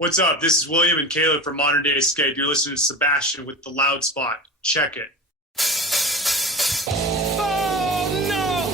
What's up? This is William and Caleb from Modern Day Escape. You're listening to Sebastian with The Loud Spot. Check it. Oh, no!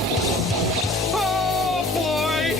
Oh, boy!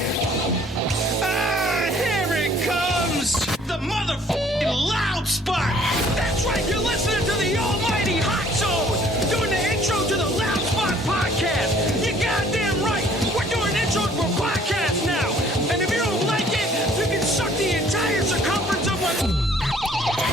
Ah, here it comes! The motherfucking Loud Spot! That's right, you're listening to the almighty Hot Zone! Doing the intro to the Loud Spot podcast! You goddamn right! We're doing intros for podcasts now! And if you don't like it, you can suck the entire circumference of my...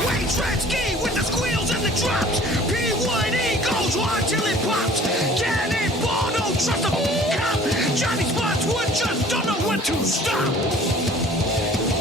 Wayne Gretzky with the squeals and the drops! P1E goes on till it pops! Cannonball, don't trust a cop! Johnny Spotswood just don't know when to stop!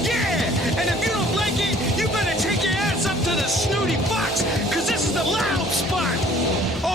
Yeah! And if you don't like it, you better take your ass up to the Snooty Fox, cause this is the Loud Spot!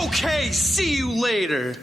Okay, see you later.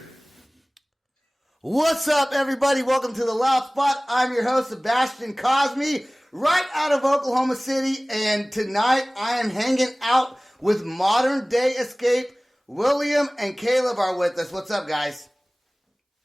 What's up, everybody? Welcome to the Loud Spot. I'm your host, Sebastian Cosme, right out of Oklahoma City, and tonight I am hanging out with Modern Day Escape. William and Caleb are with us. What's up, guys?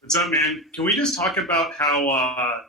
What's up, man? Can we just talk about how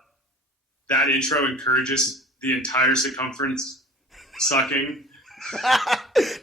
that intro encourages the entire circumference sucking?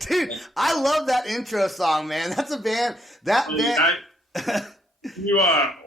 Dude, I love that intro song, man. That's a band.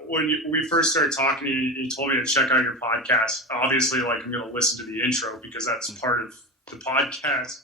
When we first started talking, you told me to check out your podcast. Obviously, I'm going to listen to the intro because that's part of the podcast.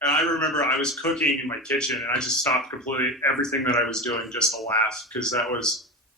And I remember I was cooking in my kitchen and I just stopped completely everything that I was doing just to laugh because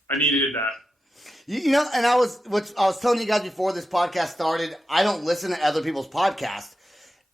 I needed that. You know, and I was telling you guys before this podcast started, I don't listen to other people's podcasts.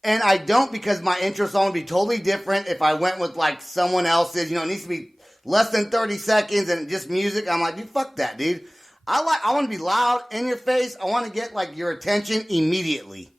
And I don't because my intro song would be totally different if I went with someone else's. You know, it needs to be less than 30 seconds and just music. I'm like, dude, fuck that, dude. I want to be loud, in your face. I want to get your attention immediately.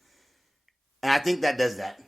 And I think that does that.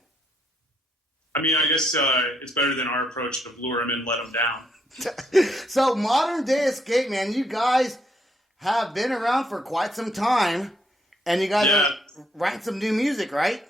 I mean, I guess it's better than our approach to lure them in, let them down. So, Modern Day Escape, man, you guys have been around for quite some time, and you guys are writing some new music, right?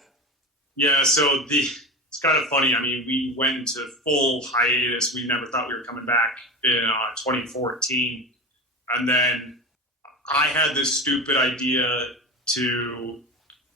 Yeah, so it's kind of funny. I mean, we went into full hiatus. We never thought we were coming back in 2014. And then I had this stupid idea to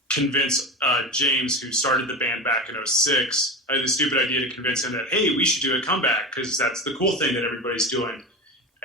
convince James, who started the band back in 2006. I had this stupid idea to convince him that, hey, we should do a comeback because that's the cool thing that everybody's doing.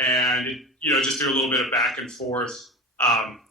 And, just through a little bit of back and forth,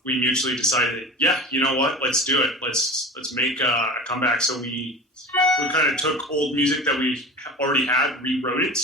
we mutually decided, yeah, you know what, let's do it. Let's make a comeback. So we kind of took old music that we already had, rewrote it,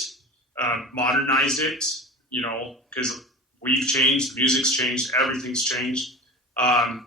modernized it, because we've changed, music's changed, everything's changed.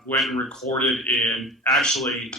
Went and recorded in actually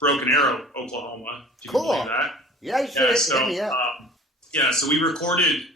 Broken Arrow, Oklahoma. If you can believe that. Yeah, you should hit me up. So we recorded.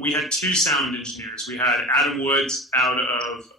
We had two sound engineers. We had Adam Woods out of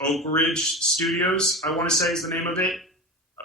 Oak Ridge Studios, I want to say is the name of it.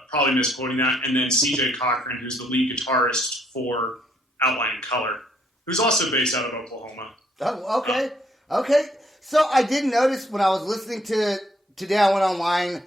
Probably misquoting that. And then CJ Cochran, who's the lead guitarist for Outline and Color, who's also based out of Oklahoma. Oh, okay. Okay. So I did notice when I was listening to today, I went online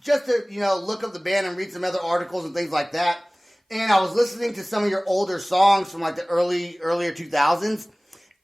just to, look up the band and read some other articles and things like that. And I was listening to some of your older songs from the earlier 2000s.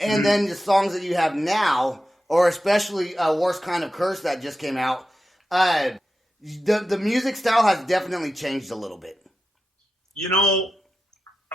And then the songs that you have now, or especially Worst Kind of Curse that just came out. The music style has definitely changed a little bit.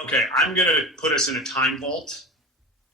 Okay, I'm going to put us in a time vault.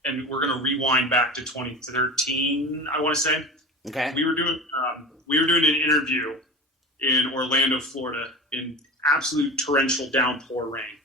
And we're going to rewind back to 2013, I want to say. Okay. We were doing an interview in Orlando, Florida, in absolute torrential downpour rain.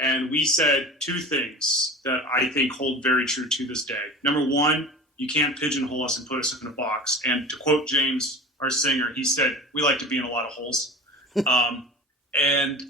And we said two things that I think hold very true to this day. Number one, you can't pigeonhole us and put us in a box. And to quote James, our singer, he said, we like to be in a lot of holes. And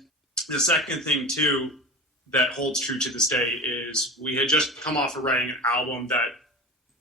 the second thing, too, that holds true to this day is we had just come off of writing an album that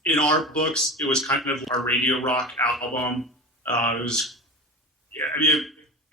in our books, it was kind of our radio rock album. It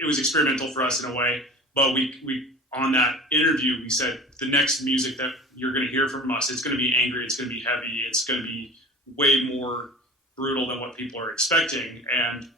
was experimental for us in a way, but we on that interview, we said the next music that you're going to hear from us, it's going to be angry. It's going to be heavy. It's going to be way more brutal than what people are expecting. And,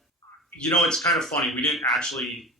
it's kind of funny. We didn't actually,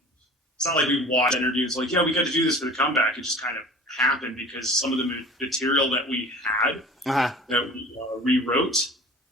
it's not like we watched interviews we got to do this for the comeback. It just kind of happened because some of the material that we had that we rewrote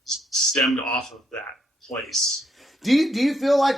stemmed off of that place. Do you feel like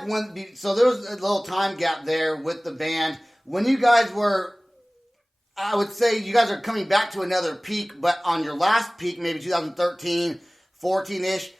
so there was a little time gap there with the band when you guys were, I would say you guys are coming back to another peak, but on your last peak, maybe 2013, 14-ish,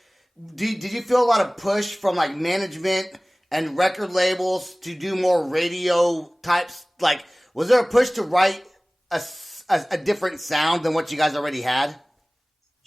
did you feel a lot of push from like management and record labels to do more radio types? Like, was there a push to write a different sound than what you guys already had?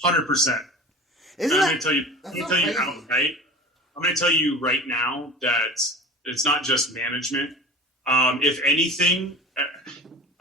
100%. I'm going to tell you outright. I'm going to tell you right now that it's not just management. If anything,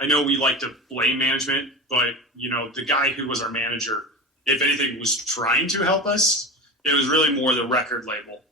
I know we like to blame management, but the guy who was our manager, if anything, was trying to help us. It was really more the record label,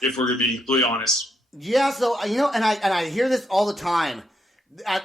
if we're going to be completely honest. Yeah, so and I hear this all the time.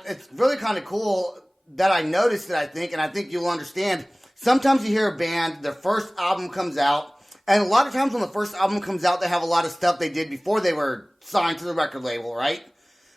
It's really kind of cool that I noticed it. I think you'll understand. Sometimes you hear a band, their first album comes out, and a lot of times when the first album comes out, they have a lot of stuff they did before they were signed to the record label, right?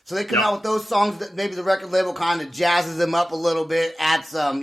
So they come out with those songs that maybe the record label kind of jazzes them up a little bit, adds some,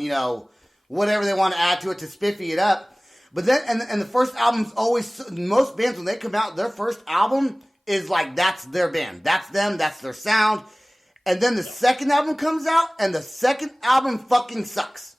whatever they want to add to it to spiffy it up. But then, and the first album's always, most bands, when they come out, their first album is like, that's their band. That's them, that's their sound. And then the second album comes out, and the second album fucking sucks.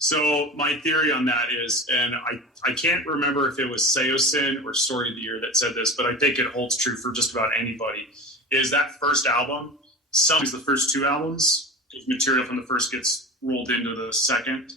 So my theory on that is, and I can't remember if it was Seosin or Story of the Year that said this, but I think it holds true for just about anybody, is that first album, sometimes the first two albums, if material from the first gets rolled into the second,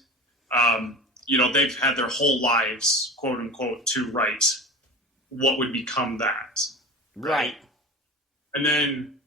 they've had their whole lives, quote unquote, to write what would become that. Right. And then,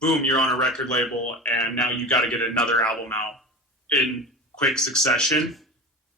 boom, you're on a record label, and now you got to get another album out in quick succession.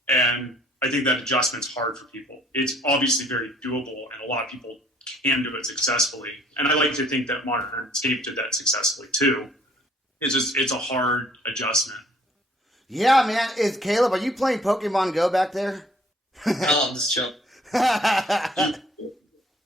And I think that adjustment's hard for people. It's obviously very doable, and a lot of people can do it successfully. And I like to think that Modern Escape did that successfully too. It's a hard adjustment. Yeah, man. Caleb, are you playing Pokemon Go back there? I'm just chilling.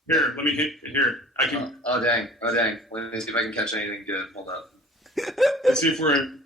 Here, let me hit here. I can. Oh dang. Let me see if I can catch anything good. Hold up. Let's see if we're in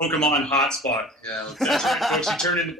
Pokemon hotspot. Yeah. That's right, folks. You turn in.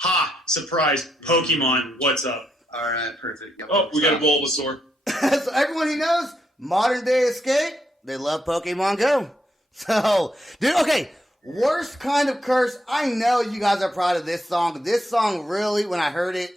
Ha! Surprise! Pokemon. What's up? All right. Perfect. Oh, we got a Bulbasaur. So everyone who knows Modern Day Escape, they love Pokemon Go. So, dude, okay. Worst kind of curse. I know you guys are proud of this song. This song really, when I heard it,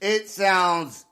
it sounds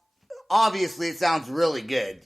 really good.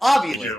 Obviously.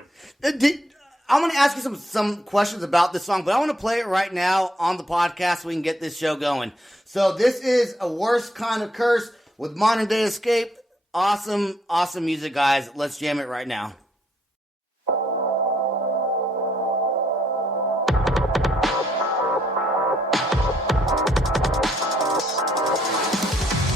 I'm going to ask you some questions about this song, but I want to play it right now on the podcast so we can get this show going. So this is a worst kind of curse with Modern Day Escape. Awesome, awesome music, guys. Let's jam it right now.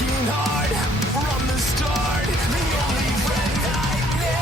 working hard from the start. The only friend I need.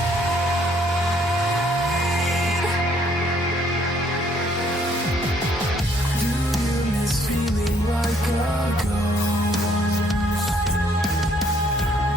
Do you miss feeling like a ghost?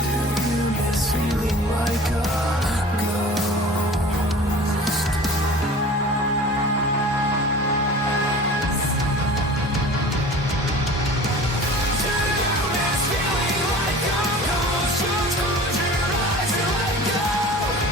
Do you miss feeling like a ghost? Do you miss feeling like a ghost? Just close your eyes and let go.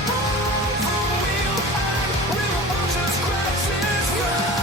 Pull the wheel and we will both just scratch this road.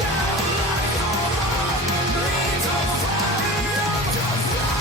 Yeah, like the world bleeds on fire.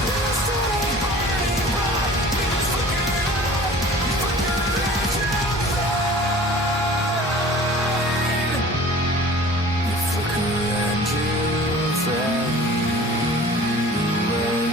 This still burning bright. We just flicker out, you flicker into flame. You flicker and you fade away.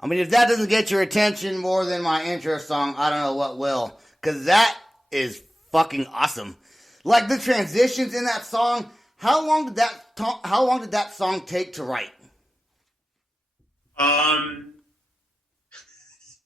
I mean, if that doesn't get your attention more than my intro song, I don't know what will. Because that is fucking awesome. Like, the transitions in that song, how long did that song take to write?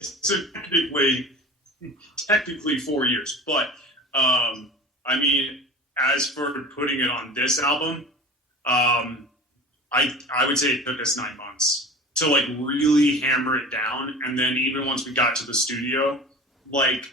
So technically 4 years, but I mean, as for putting it on this album, I would say it took us 9 months to like really hammer it down, and then even once we got to the studio, like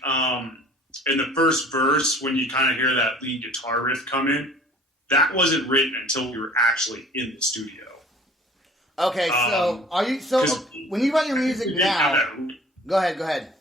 in the first verse when you kind of hear that lead guitar riff come in, that wasn't written until we were actually in the studio. Okay, so when you write your music now, go ahead.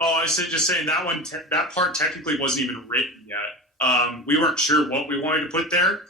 Oh, I said just saying that one. That part technically wasn't even written yet. We weren't sure what we wanted to put there,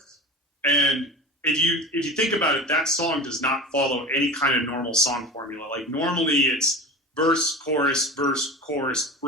and if you think about it, that song does not follow any kind of normal song formula. Like normally, it's verse, chorus, bridge, chorus.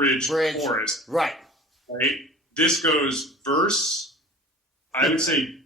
Right. This goes verse. I would say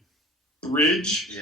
bridge,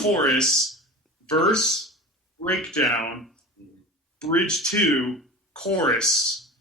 chorus, verse, breakdown, bridge 2, chorus,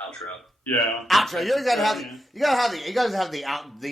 Outro. Yeah. Outro. You gotta have the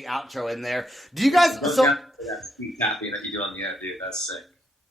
outro in there. Do you guys? That sweet tapping that you do on the end, dude. That's sick.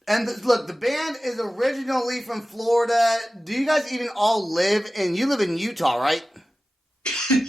And look, the band is originally from Florida. Do you guys even all live you live in Utah, right? Can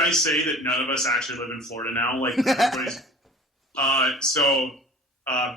I say that none of us actually live in Florida now? Like everybody's.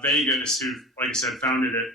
Vegas, who, like I said, founded it.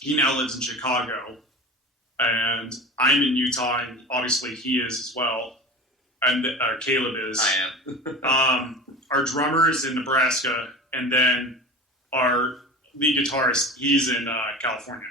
He now lives in Chicago. And I'm in Utah, and obviously he is as well. And Caleb is. I am. Our drummer is in Nebraska, and then our lead guitarist, he's in California.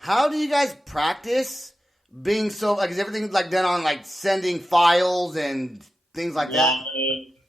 How do you guys practice being so, like, is everything like done on like sending files and things like that? A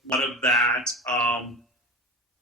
lot of that.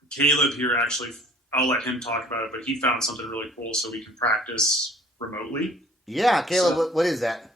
Caleb here, actually, I'll let him talk about it, but he found something really cool so we can practice remotely. Yeah, Caleb, what is that?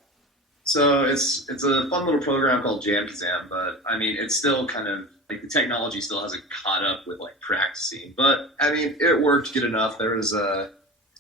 So it's a fun little program called JamKazam, but I mean, it's still kind of like the technology still hasn't caught up with like practicing. But I mean, it worked good enough. There's not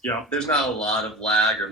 a lot of lag or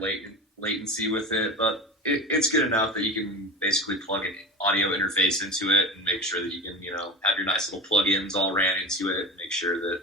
latency with it, but it's good enough that you can basically plug an audio interface into it and make sure that you can, have your nice little plugins all ran into it and make sure that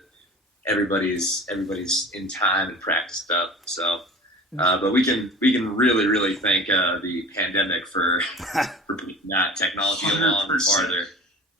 everybody's in time and practiced up. So. But we can really, really thank the pandemic for pushing that technology along 100%. farther.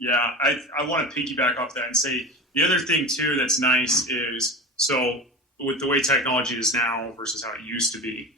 Yeah, I want to piggyback off that and say the other thing too that's nice is, so with the way technology is now versus how it used to be,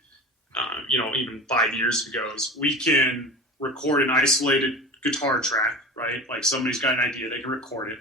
even 5 years ago, is we can record an isolated guitar track, right? Like somebody's got an idea, they can record it,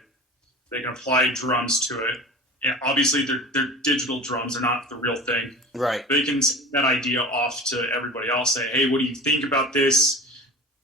they can apply drums to it. And obviously, they're digital drums. They're not the real thing. Right. They can send that idea off to everybody else. Say, hey, what do you think about this?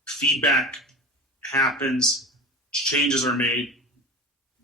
Feedback happens. Changes are made.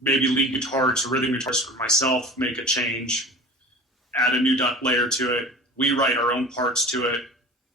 Maybe lead guitar to rhythm guitarist for myself, make a change. Add a new layer to it. We write our own parts to it.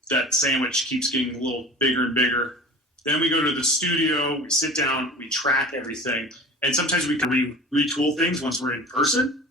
That sandwich keeps getting a little bigger and bigger. Then we go to the studio. We sit down. We track everything. And sometimes we can retool things once we're in person.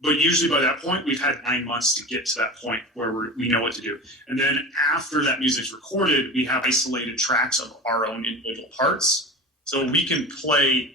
But usually by that point, we've had 9 months to get to that point where we know what to do. And then after that music's recorded, we have isolated tracks of our own individual parts. So we can play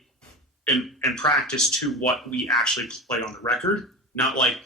and practice to what we actually played on the record. Not like,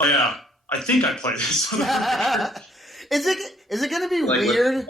oh yeah, I think I played this on the record. Is it going to be Like weird?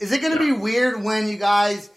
Is it going to be weird when you guys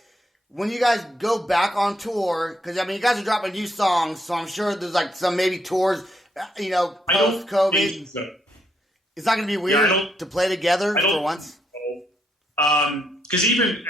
go back on tour? Because I mean, you guys are dropping new songs, so I'm sure there's like some maybe tours, post COVID. So. It's not going to be weird to play together for once. Because even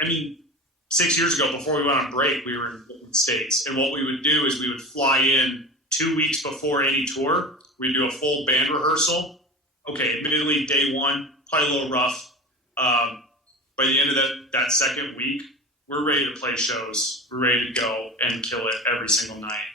6 years ago, before we went on break, we were in different states, and what we would do is we would fly in 2 weeks before any tour. We'd do a full band rehearsal. Okay, admittedly, day one probably a little rough. By the end of that second week, we're ready to play shows. We're ready to go and kill it every single night.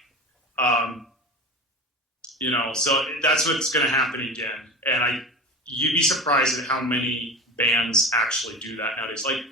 So that's what's going to happen again. And you'd be surprised at how many bands actually do that nowadays. Like,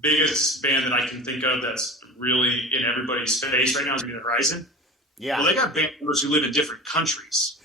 biggest band that I can think of that's really in everybody's face right now is Bring Me the Horizon. Yeah. Well, they got band members who live in different countries.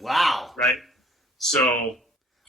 Wow. Right? So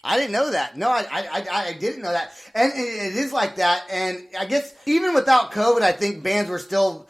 I didn't know that. No, I didn't know that. And it is like that. And I guess even without COVID, I think bands were still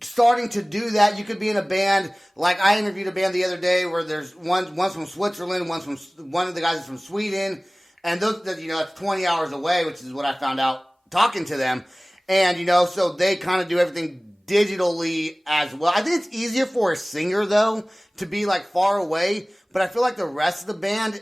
starting to do that. You could be in a band, like I interviewed a band the other day where there's one's from Switzerland, one of the guys is from Sweden. And those, it's 20 hours away, which is what I found out talking to them. And, so they kind of do everything digitally as well. I think it's easier for a singer, though, to be like far away. But I feel like the rest of the band,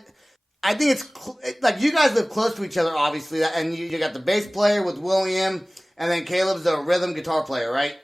I think it's like you guys live close to each other, obviously. And you got the bass player with William, and then Caleb's the rhythm guitar player, right?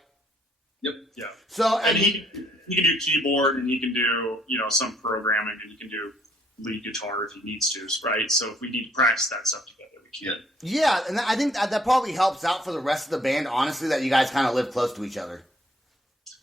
Yep. Yeah. So and he can do keyboard, and he can do some programming, and he can do lead guitar if he needs to, right? So if we need to practice that stuff together, we can. Yeah, and I think that probably helps out for the rest of the band, honestly, that you guys kind of live close to each other.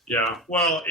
Yeah. Well,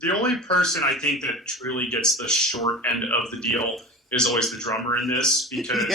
the only person I think that truly gets the short end of the deal is always the drummer in this, because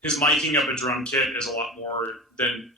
his miking up a drum kit is a lot more than,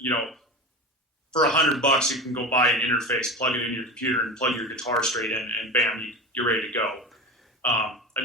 for $100 you can go buy an interface, plug it in your computer, and plug your guitar straight in, and bam, you're ready to go.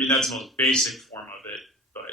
That's the most basic form of it, but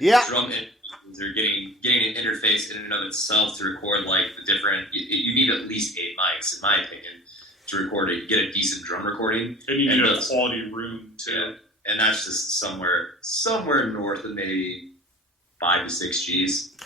yeah, drum engines are getting an interface in and of itself to record like the different. You need at least 8 mics, in my opinion, to get a decent drum recording. And you need a quality room too. Yeah, and that's just somewhere north of maybe 5 to 6 G's.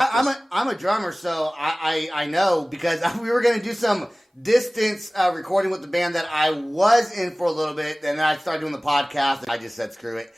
I'm a drummer, so I know, because we were going to do some distance recording with the band that I was in for a little bit, and then I started doing the podcast, and I just said screw it.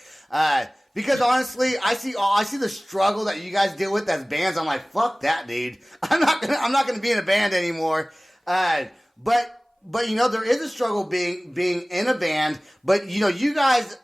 Because honestly, I see the struggle that you guys deal with as bands. I'm like, fuck that, dude. I'm not gonna be in a band anymore. But there is a struggle being in a band. But you guys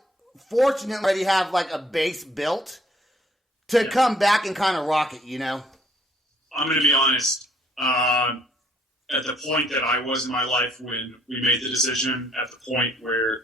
fortunately already have like a base built to come back and kind of rock it. I'm gonna be honest. At the point that I was in my life when we made the decision, at the point where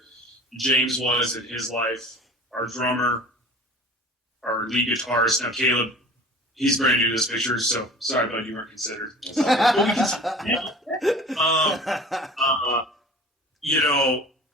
James was in his life, our drummer, our lead guitarist, now Caleb, he's brand new to this picture, so sorry, bud, you weren't considered.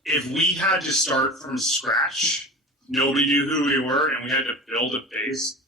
If we had to start from scratch, nobody knew who we were, and we had to build a base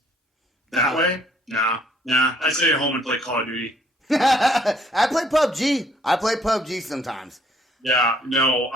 that way, nah. I'd stay at home and play Call of Duty. I play PUBG. I play PUBG sometimes. Yeah, no.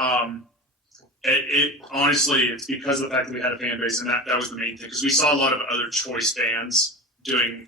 It honestly, it's because of the fact that we had a fan base, and that was the main thing. Because we saw a lot of other choice bands doing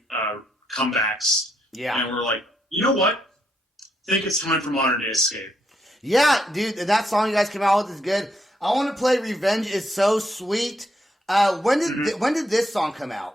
comebacks. Yeah, and we're like, you know what? I think it's time for Modern Day Escape. Yeah, dude, that song you guys came out with is good. I Want to Play Revenge is so sweet. When did this song come out?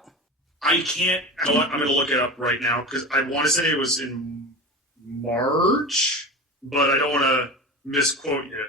I can't. You know what? I'm going to look it up right now because I want to say it was in March, but I don't want to misquote you.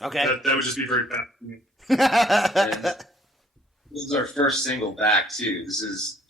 Okay. That would just be very bad. This is our first single back too. This is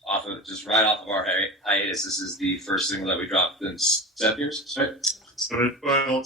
right off of our hiatus. This is the first single that we dropped in 7 years, right? So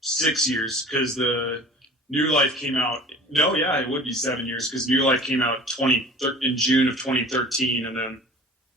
6 years because the New Life came out. No, yeah, it would be 7 years because New Life came out in June of 2013, and then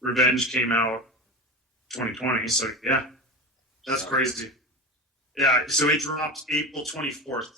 Revenge came out 2020. So yeah, that's crazy. Yeah, so it dropped April 24th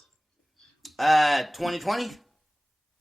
2020?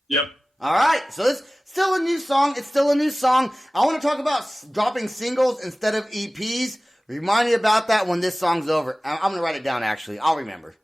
Yep. All right, so it's still a new song. It's still a new song. I want to talk about dropping singles instead of EPs. Remind me about that when this song's over. I'm going to write it down, actually. I'll remember.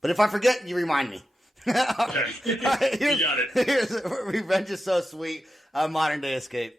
But if I forget, you remind me. Okay. You got it. Here's Revenge is So Sweet, Modern Day Escape.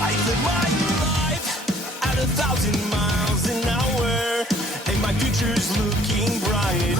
I live my life at 1,000 miles an hour, and my future's looking bright.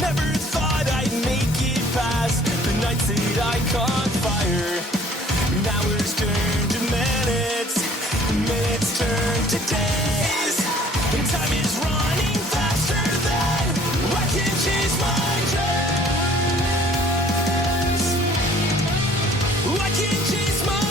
Never thought I'd make it past the nights that I caught fire. Hours turn to minutes, minutes turn to days, and time is running faster than I can chase my dreams. I can chase my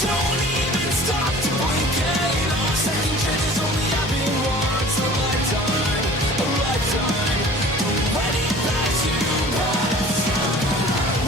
don't even stop to blink it off. Second chances only happen once a lifetime, a lifetime. Don't let it pass you by.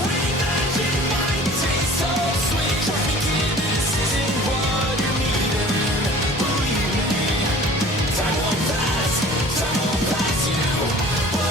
Revenge, it might taste so sweet. Trust me, kid, this isn't what you're needing. Believe me, time won't pass you by.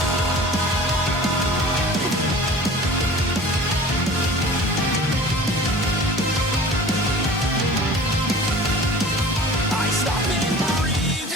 I stop and breathe.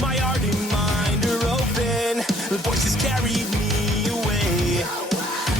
My heart and mind are open. The voices carried me away.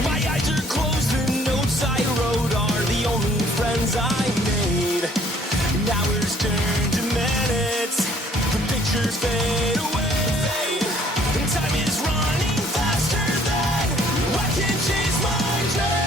My eyes are closed. The notes I wrote are the only friends I made. Hours turn to minutes. The pictures fade away. And time is running faster than I can chase my dreams.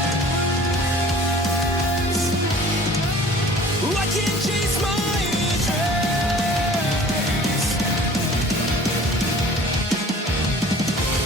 I can chase my dreams.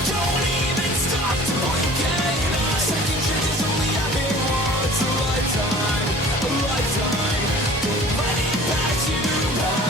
Don't even stop to blink an eye. Second chances only happen once a lifetime, a lifetime. Don't let it pass you by.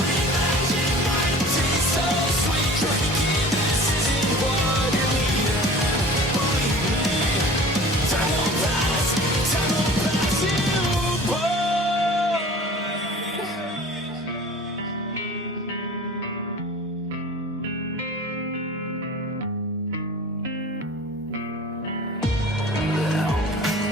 Revenge, it might taste so sweet. Trust me, kid, this isn't what you're needing. Believe me, time won't pass you by.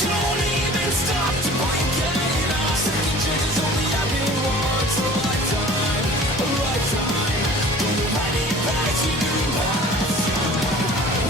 Don't even stop to blink it off. Second chances only happen once a lifetime, a lifetime. Don't let it pass you by.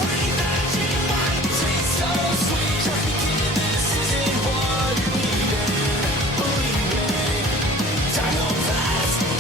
Revenge, it might taste so sweet. Trust me, kid, this isn't what you're needing. Believe me, time won't pass you.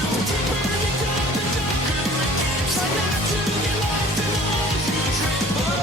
The deeper you go, the darker it gets. Try not to get lost in all you trip up.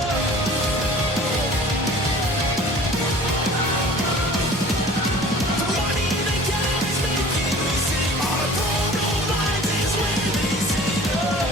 The money they count is making me sick. All the photo lines is where they sit up.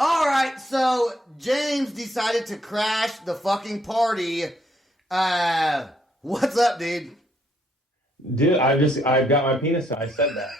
All right, so James decided to crash the fucking party. What's up, dude? Dude, I've got my penis. I said that.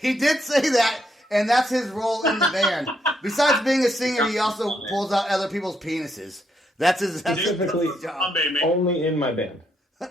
He did say that, and that's his role in the band. Besides being a singer, he also pulls out other people's penises. That's his Specifically, job. only in my band.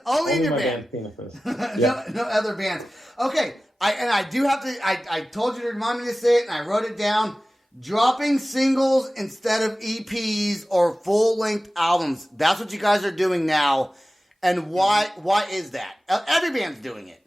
Only in your my band. band's penises. Yeah. No other bands. Okay, I do have to. I told you to remind me to say it, and I wrote it down. Dropping singles instead of EPs or full length albums. That's what you guys are doing now. And why is that? Every band's doing it.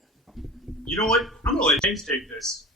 You know what? I'm gonna let James take this.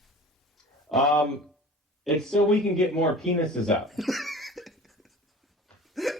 It's so we can get more penises out.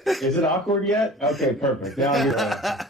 Is it awkward yet? Okay, perfect. Now you're right.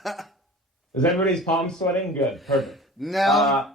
Is everybody's palms sweating? Good, perfect. No.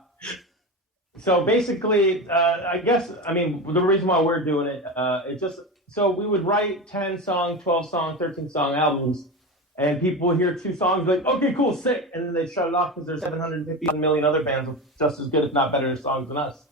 So basically, the reason why we're doing it, it's just so we would write 10 song, 12 song, 13 song albums, and people would hear 2 songs like, okay, cool, sick, and then they shut it off because there's 750 million other bands with just as good, if not better, songs than us.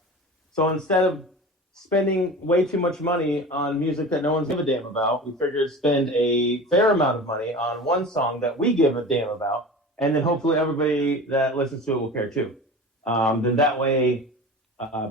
So instead of spending way too much money on music that no one's give a damn about, we figured spend a fair amount of money on one song that we give a damn about, and then hopefully everybody that listens to it will care too. Then that way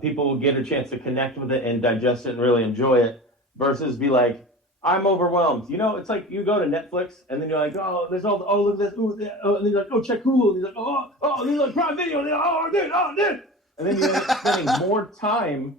people will get a chance to connect with it and digest it and really enjoy it versus be like, I'm overwhelmed. You know, it's like you go to Netflix and then you're like, oh, there's all the, oh, look at this, ooh, and then you're like, oh, check Hulu. And you're like, oh, you look Prime Video. And you're like, oh, dude. And then you're spending more time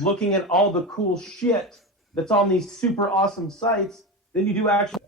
looking at all the cool shit that's on these super awesome sites than you do actually.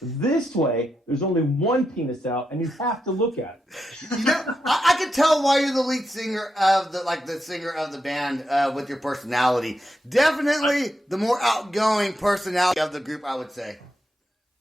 This way, there's only one penis out, and you have to look at it. You know, I can tell why you're the lead singer of the singer of the band with your personality. Definitely the more outgoing personality of the group, I would say.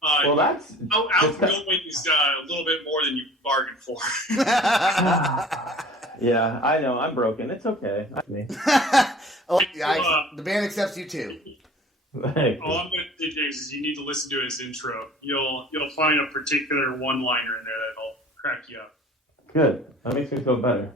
Well, that's outgoing is a little bit more than you bargained for. Yeah, I know. I'm broken. It's okay. That's me. The band accepts you too. All I'm going to say, James, is you need to listen to his intro. You'll find a particular one-liner in there that'll crack you up. Good. That makes me feel better.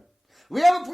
We have a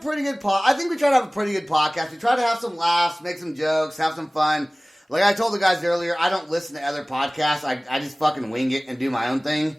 pretty good I think we try to have a pretty good podcast. We try to have some laughs, make some jokes, have some fun. Like I told the guys earlier, I don't listen to other podcasts. I just fucking wing it and do my own thing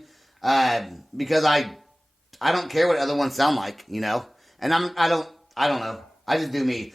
because I don't care what other ones sound like, you know. And I don't know. I just do me.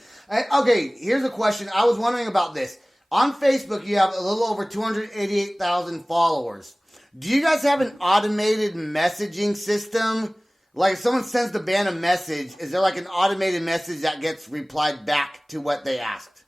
Okay, here's a question. I was wondering about this. On Facebook, you have a little over 288,000 followers. Do you guys have an automated messaging system? Like if someone sends the band a message, is there like an automated message that gets replied back to what they asked?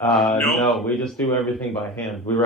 No, we just do everything by hand. We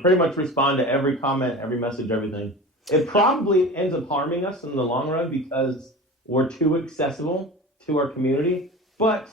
pretty much respond to every comment, every message, everything. It probably ends up harming us in the long run because we're too accessible to our community, but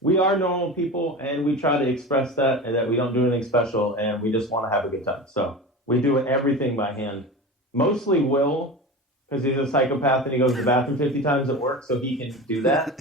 we are normal people, and we try to express that, and that we don't do anything special, and we just want to have a good time. So we do everything by hand. Mostly Will, because he's a psychopath and he goes to the bathroom 50 times at work, so he can do that.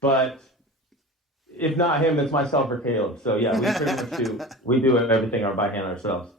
But if not him, it's myself or Caleb. So yeah, we pretty much do everything by hand ourselves.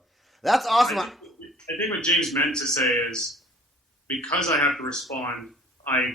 That's awesome. I think what James meant to say is, because I have to respond, I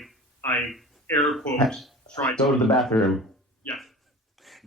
air quote, try go to the bathroom. Yeah.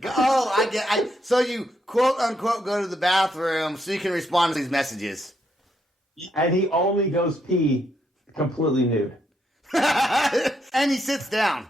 Oh, so you quote unquote go to the bathroom so you can respond to these messages. And he only goes pee completely nude. And he sits down.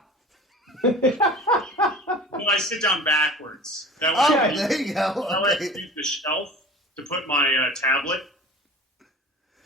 No, I sit down backwards. That way there you go. I like to use the shelf to put my tablet.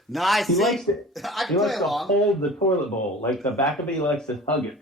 Nice. He likes to, I can he play likes to along. hold the toilet bowl. Like the back of it, he likes to hug it.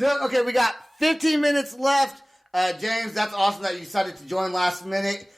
Okay, we got 15 minutes left. James, that's awesome that you decided to join last minute.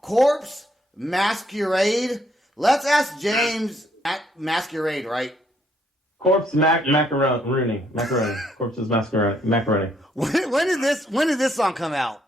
Corpse Masquerade. Let's ask James. Masquerade, right? Corpse macaroni. Corpse's macaroni. When did this song come out?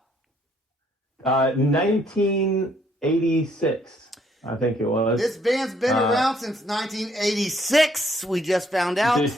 1986, I think it was. This band's been around since 1986. We just found out.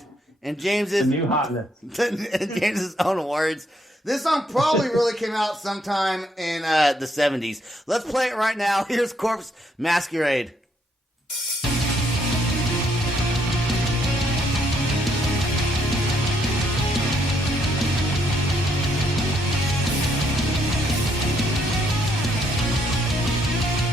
And James's the new hotness. In James's own words. This song probably really came out sometime in the 70s. Let's play it right now. Here's Corpse Masquerade.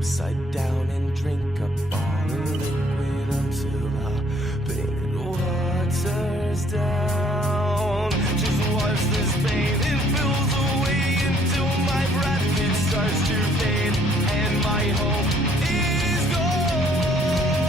upside down and drink up all the liquid until the painted water's down. Just watch this pain, it fills away until my breath it starts to fade and my hope is gone.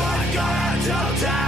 I'm gonna die.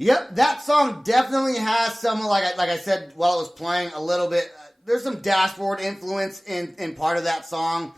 Yep, that song definitely has some, like I said while it was playing, a little bit. There's some Dashboard influence in part of that song,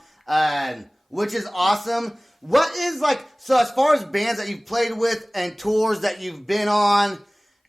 which is awesome. What is so as far as bands that you've played with and tours that you've been on,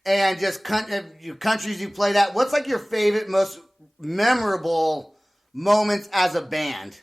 and just countries you played at, what's your favorite, most memorable moments as a band?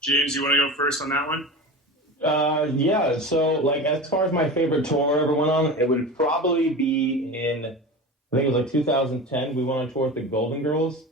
James, you want to go first on that one? Yeah, so as far as my favorite tour I ever went on, it would probably be I think it was 2010. We went on tour with the Golden Girls,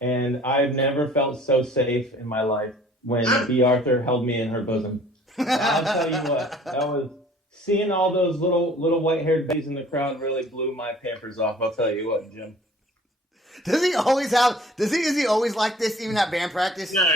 and I've never felt so safe in my life when B. Arthur held me in her bosom. I'll tell you what, that was seeing all those little white-haired babies in the crowd really blew my Pampers off. I'll tell you what, Jim. Is he always like this even at band practice? Yeah.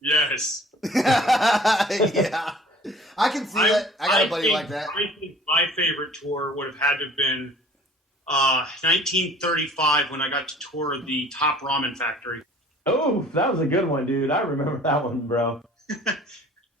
Yes. Yeah. I can see that. I got a buddy like that. I think my favorite tour would have had to have been 1935 when I got to tour the Top Ramen Factory. Oh, that was a good one, dude. I remember that one, bro.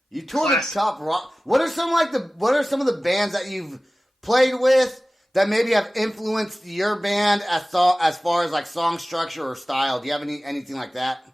You toured the Top Rock. What are some of the bands that you've played with that maybe have influenced your band as far as song structure or style? Do you have anything like that?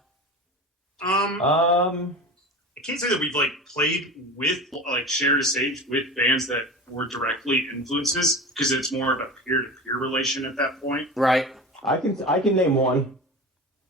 I can't say that we've played with shared a stage with bands that were directly influences, because it's more of a peer-to-peer relation at that point. Right. I can name one.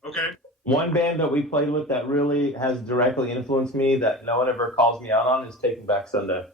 Okay. One band that we played with that really has directly influenced me that no one ever calls me out on is Taking Back Sunday.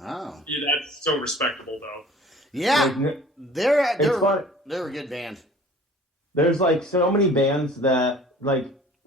Oh. Yeah, that's so respectable though. Yeah. They're a good band. There's so many bands that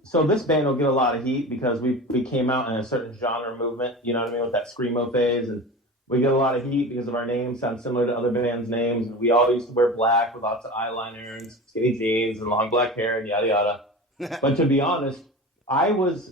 so this band will get a lot of heat because we came out in a certain genre movement, you know what I mean, with that screamo phase, and we get a lot of heat because of our names sound similar to other bands' names. We all used to wear black with lots of eyeliner and skinny jeans and long black hair and yada yada. But to be honest,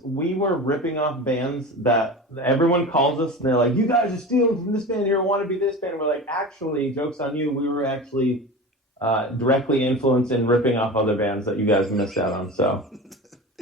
we were ripping off bands that everyone calls us and they're like, you guys are stealing from this band, you want to be this band. And we're like, actually, joke's on you, we were actually directly influenced in ripping off other bands that you guys missed out on. So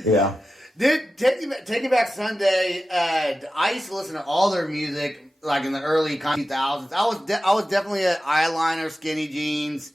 yeah. Dude, Taking Back Sunday, I used to listen to all their music in the early 2000s. I was definitely an eyeliner, skinny jeans,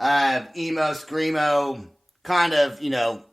emo, screamo kind of,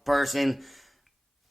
person.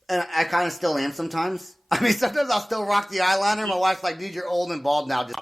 And I kind of still am sometimes. I mean, sometimes I'll still rock the eyeliner. My wife's like, dude, you're old and bald now. Does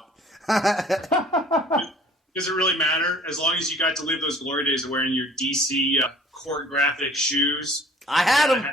it really matter? As long as you got to live those glory days of wearing your DC court graphic shoes. I had them.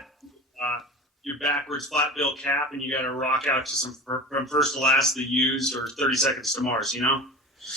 Your backwards flat bill cap, and you got to rock out to some From First to Last, The Used, or 30 Seconds to Mars,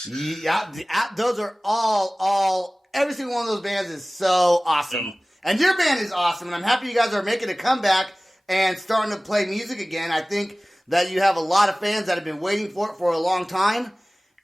Yeah, those are all, every single one of those bands is so awesome. Yeah. And your band is awesome, and I'm happy you guys are making a comeback and starting to play music again. I think that you have a lot of fans that have been waiting for it for a long time,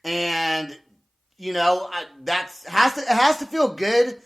and, it has to feel good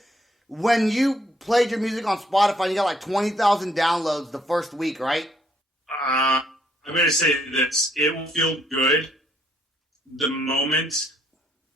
when you played your music on Spotify and you got 20,000 downloads the first week, right? I'm going to say this. It will feel good the moment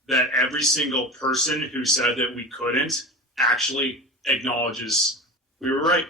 that every single person who said that we couldn't actually acknowledges we were right.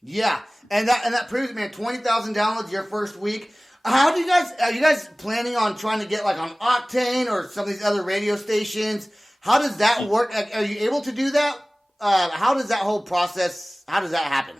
Yeah, and that proves it, man. 20,000 downloads your first week. How do you guys? Are you guys planning on trying to get like on Octane or some of these other radio stations? How does that work? Like, are you able to do that? How does that whole process? How does that happen?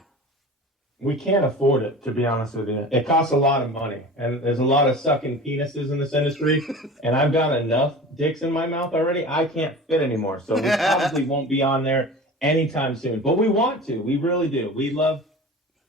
We can't afford it, to be honest with you. It costs a lot of money, and there's a lot of sucking penises in this industry, and I've got enough dicks in my mouth already. I can't fit anymore, so we probably won't be on there anytime soon. But we want to. We really do. We love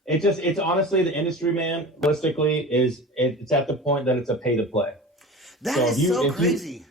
it. It's honestly the industry, man. Realistically, it's at the point that it's a pay to play. That is so crazy.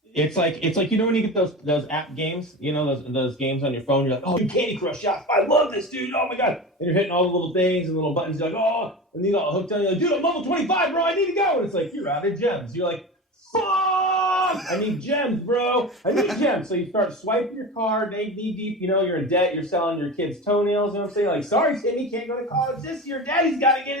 It's like you know when you get those app games, you know those games on your phone. You're like, oh, you Candy Crush shots. I love this, dude. Oh my god! And you're hitting all the little things and little buttons. You're like, oh, and you got hooked on. You're like, dude, I'm level 25, bro. I need to go. And it's like you're out of gems. You're like, fuck! I need gems, bro. I need gems. So you start swiping your card, knee deep. You know you're in debt. You're selling your kids' toenails. You know what I'm saying? Like, sorry, Timmy, can't go to college this year. Daddy's got to get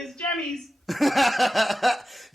his jemmies.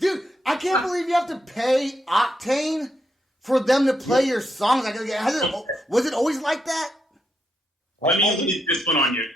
Dude, I can't believe you have to pay Octane for them to play your songs. Was it always like that? Let me leave this one on you.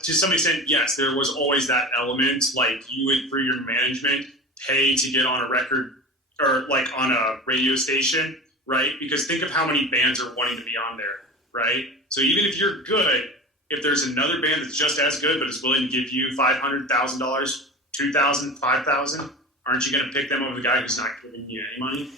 To some extent, yes, there was always that element. Like you would, through your management, pay to get on a record or like on a radio station, right? Because think of how many bands are wanting to be on there, right? So even if you're good, if there's another band that's just as good but is willing to give you $500,000, $2,000, $5,000, aren't you going to pick them over the guy who's not giving you any money?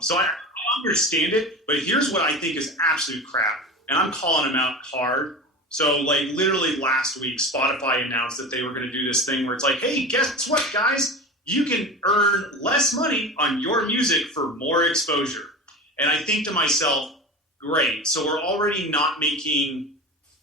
So I understand it, but here's what I think is absolute crap, and I'm calling them out hard. So, like, literally last week, Spotify announced that they were going to do this thing where it's like, hey, guess what, guys? You can earn less money on your music for more exposure. And I think to myself, great. So we're already not making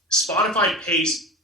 Spotify pays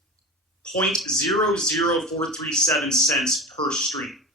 0.00437 cents per stream.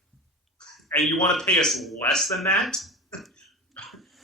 And you want to pay us less than that?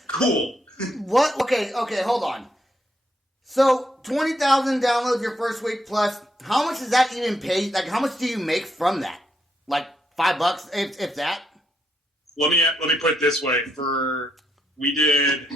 Cool. What? Okay, hold on. So 20,000 downloads your first week plus. How much does that even pay? Like, how much do you make from that? Like $5, if that. Let me put it this way. We did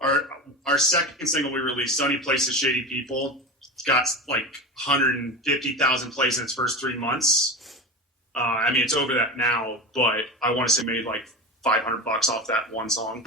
our second single we released, Sunny Places, Shady People. It's got like 150,000 plays in its first 3 months. I mean, it's over that now, but I want to say made like $500 off that one song,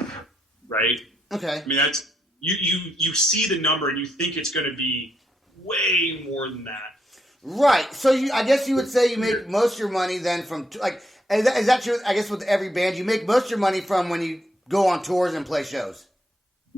right? Okay. I mean, that's you see the number and you think it's going to be way more than that. Right. So I guess you would say you make most of your money then from like is that true? I guess with every band you make most of your money from when you go on tours and play shows.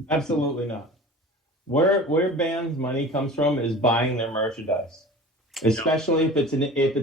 Absolutely not. Where bands' money comes from is buying their merchandise. Especially if it's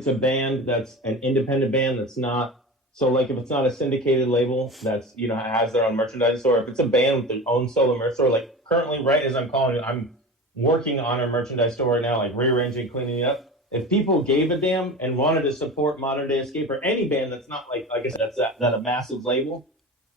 a band that's an independent band that's not so like if it's not a syndicated label that's has their own merchandise store. If it's a band with their own solo merch store, like currently right as I'm calling you, I'm working on our merchandise store right now, like rearranging, cleaning it up. If people gave a damn and wanted to support Modern Day Escape or any band that's not like I guess that's that a massive label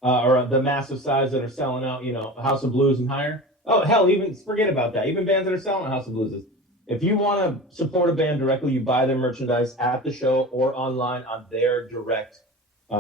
or the massive size that are selling out, House of Blues and higher. Oh hell, even forget about that. Even bands that are selling House of Blues. If you want to support a band directly, you buy their merchandise at the show or online on their direct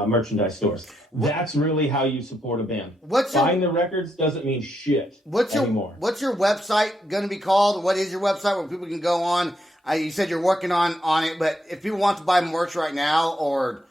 merchandise stores. That's really how you support a band. Buying the records doesn't mean shit anymore. What's your website going to be called? What is your website where people can go on? You said you're working on it, but if people want to buy merch right now or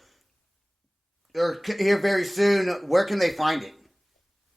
here very soon, where can they find it?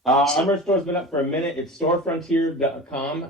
Our merch store's been up for a minute. It's storefrontier.com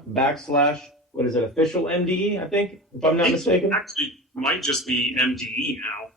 / what is it? Official MDE, I think, if I'm not mistaken. Actually, might just be MDE now.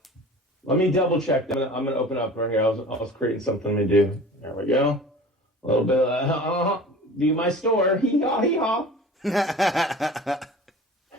Let me double check. I'm gonna open up right here. I was creating something to do. There we go. A little bit of view my store. Hee haw, hee haw.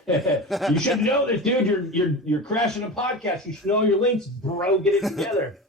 You should know this, dude. You're crashing a podcast. You should know your links, bro. Get it together.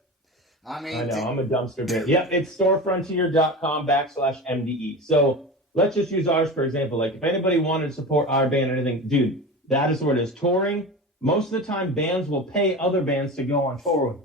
I know. I'm a dumpster bin. Yep, it's storefrontier.com / MDE. So let's just use ours for example. Like if anybody wanted to support our band or anything, dude, that is where it is. Touring. Most of the time, bands will pay other bands to go on tour with them.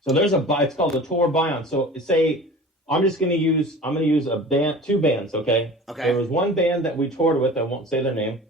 So there's it's called a tour buy-on. So say I'm going to use a band, 2 bands, okay? Okay. There was one band that we toured with, I won't say their name,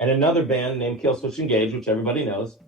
and another band named Killswitch Engage, which everybody knows.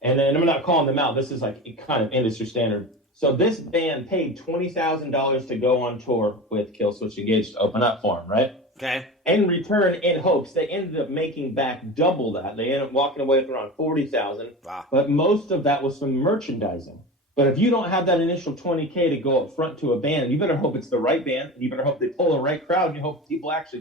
And then I'm not calling them out. This is like kind of industry standard. So this band paid $20,000 to go on tour with Killswitch Engage to open up for them, right? Okay. In return, in hopes, they ended up making back double that. They ended up walking away with around $40,000. Wow. But most of that was from merchandising. But if you don't have that initial $20K to go up front to a band, you better hope it's the right band. You better hope they pull the right crowd. You hope people actually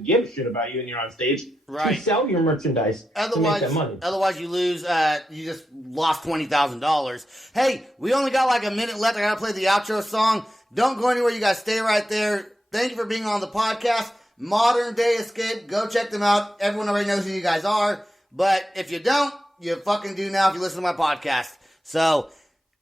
give a shit about you and you're on stage Right. to sell your merchandise to make that money. Otherwise, you lose. You just lost $20,000. Hey, we only got like a minute left. I gotta play the outro song. Don't go anywhere. You guys stay right there. Thank you for being on the podcast. Modern Day Escape. Go check them out. Everyone already knows who you guys are. But if you don't, you fucking do now if you listen to my podcast. So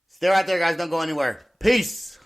stay right there, guys. Don't go anywhere. Peace.